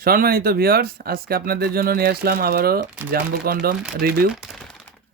সম্মানিত ভিউয়ার্স, আজকে আপনাদের জন্য নিয়ে আসলাম আবারও জাম্বো কন্ডম রিভিউ।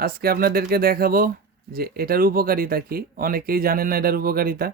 আজকে আপনাদেরকে দেখাবো যে এটার উপকারিতা কি। অনেকেই জানেন না এটার উপকারিতা।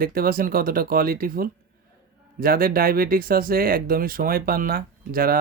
দেখতে পাচ্ছেন কতটা কোয়ালিটিফুল। যাদের ডায়াবেটিক্স আছে, একদমই সময় পান না, যারা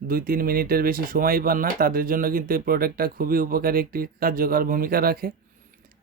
2-3 মিনিটের বেশি সময় পান না, তাদের জন্য কিন্তু এই প্রোডাক্টটা খুবই উপকারী একটি কার্যকর ভূমিকা রাখে।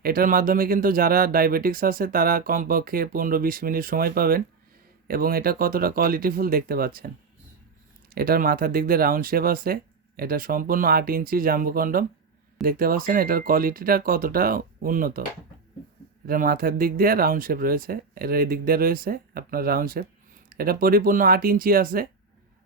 এটার মাধ্যমে কিন্তু যারা ডায়াবেটিক্স আছে তারা কমপক্ষে 15-20 মিনিট সময় পাবেন এবং এটা কতটা কোয়ালিটিফুল দেখতে পাচ্ছেন। এটার মাথার দিক দিয়ে রাউন্ড শেপ আছে। এটা সম্পূর্ণ 8 ইঞ্চি জাম্বো কন্ডম। দেখতে পাচ্ছেন এটার কোয়ালিটিটা কতটা উন্নত। এটার মাথার দিক দিয়ে রাউন্ড শেপ রয়েছে, এর এই দিক দিয়ে রয়েছে আপনার রাউন্ড শেপ। এটা পরিপূর্ণ 8 ইঞ্চি আছে।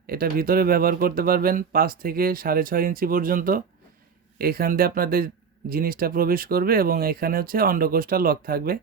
এটা ভিতরে ব্যবহার করতে পারবেন 5 থেকে 6.5 ইঞ্চি পর্যন্ত। এখান দিয়ে আপনাদের জিনিসটা প্রবেশ করবে এবং এখানে হচ্ছে অন্ডকোষটা লক থাকবে।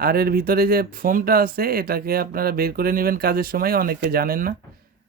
আর এর ভিতরে যে ফোমটা আছে এটাকে আপনারা বের করে নেবেন কাজের সময়। অনেকে জানেন না,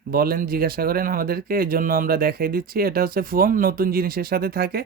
বলেন, জিজ্ঞাসা করেন আমাদেরকে, এই জন্য আমরা দেখাই দিচ্ছি। এটা হচ্ছে ফোম, নতুন জিনিসের সাথে থাকে।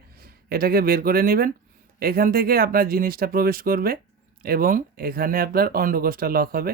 এটাকে বের করে নেবেন, এখান থেকে আপনার জিনিসটা প্রবেশ করবে এবং এখানে আপনার অন্ডকোষটা লক হবে।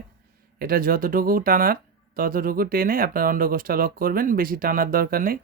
এটা যতটুকু টানার ততটুকু টেনে আপনার অন্ডকোষটা লক করবেন, বেশি টানার দরকার নেই।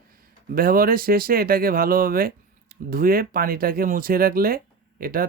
ব্যবহারের শেষে এটাকে ভালোভাবে ধুয়ে পানিটাকে মুছে রাখলে এটা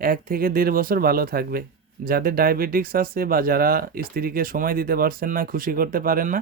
1 থেকে 1.5 বছর ভালো থাকবে। যাদের ডায়াবেটিক্স আছে বা যারা স্ত্রীকে সময় দিতে পারছেন না, খুশি করতে পারেন না,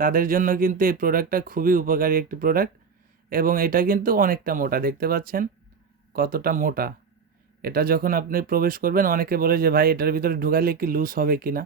তাদের জন্য কিন্তু এই প্রোডাক্টটা খুবই উপকারী একটি প্রোডাক্ট। এবং এটা কিন্তু অনেকটা মোটা, দেখতে পাচ্ছেন কতটা মোটা। এটা যখন আপনি প্রবেশ করবেন, অনেকে বলে যে ভাই এটার ভিতরে ঢুকালে কি লুজ হবে কি না।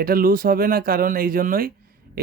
এটা লুজ হবে না, কারণ এই জন্যই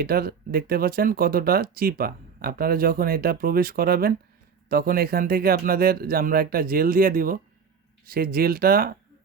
এটার দেখতে পাচ্ছেন কতটা চিপা। আপনারা যখন এটা প্রবেশ করাবেন তখন এখান থেকে আপনাদের আমরা একটা জেল দিয়ে দিব, সেই জেলটা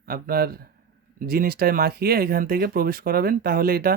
আপনার জিনিসটায় মাখিয়ে এখান থেকে প্রবেশ করাবেন, তাহলে এটা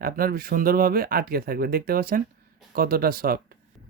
আপনার সুন্দরভাবে আটকে থাকবে। দেখতে পাচ্ছেন কতটা সফট।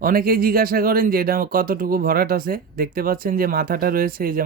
অনেকেই জিজ্ঞাসা করেন যে এটা কতটুকু ভরাট আছে। দেখতে পাচ্ছেন যে মাথাটা রয়েছে, এই যে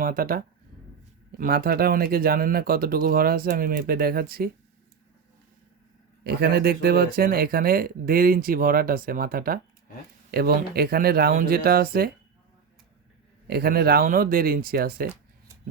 মাথাটা অনেকে জানেন না কতটুকু ভরা আছে। আমি মেপে দেখাচ্ছি। এখানে দেখতে পাচ্ছেন এখানে 1.5 ইঞ্চি ভরাট আছে মাথাটা। এবং এখানে রাউন্ড যেটা আছে, এখানে রাউন্ডও 1.5 ইঞ্চি আছে।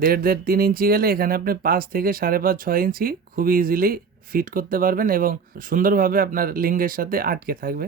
1.5-3 ইঞ্চি গেলে এখানে আপনি 5 থেকে 5.5-6 ইঞ্চি খুবই ইজিলি ফিট করতে পারবেন এবং সুন্দরভাবে আপনার লিঙ্গের সাথে আটকে থাকবে।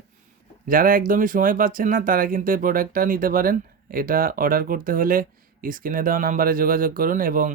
যারা একদমই সময় পাচ্ছেন না তারা কিন্তু এই প্রোডাক্টটা নিতে পারেন। এটা অর্ডার করতে হলে স্ক্রিনে দেওয়া নাম্বারে যোগাযোগ করুন এবং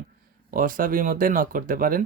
হোয়াটসঅ্যাপ ইমোতে নক করতে পারেন।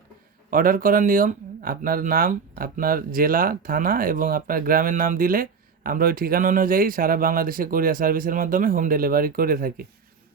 অর্ডার করার নিয়ম, আপনার নাম, আপনার জেলা, থানা এবং আপনার গ্রামের নাম দিলে আমরা ওই ঠিকানা অনুযায়ী সারা বাংলাদেশে কুরিয়ার সার্ভিসের মাধ্যমে হোম ডেলিভারি করে থাকি।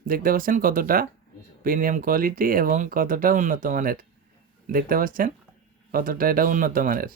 দেখতে পাচ্ছেন কতটা প্রিমিয়াম কোয়ালিটি এবং কতটা উন্নত মানের। দেখতে পাচ্ছেন কতটা এটা উন্নত মানের।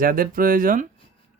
যাদের প্রয়োজন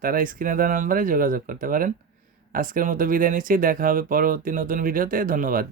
তারা স্ক্রিনে দেওয়া নাম্বারে যোগাযোগ করতে পারেন। আজকের মতো বিদায় নিচ্ছি, দেখা হবে পরবর্তী নতুন ভিডিওতে। ধন্যবাদ।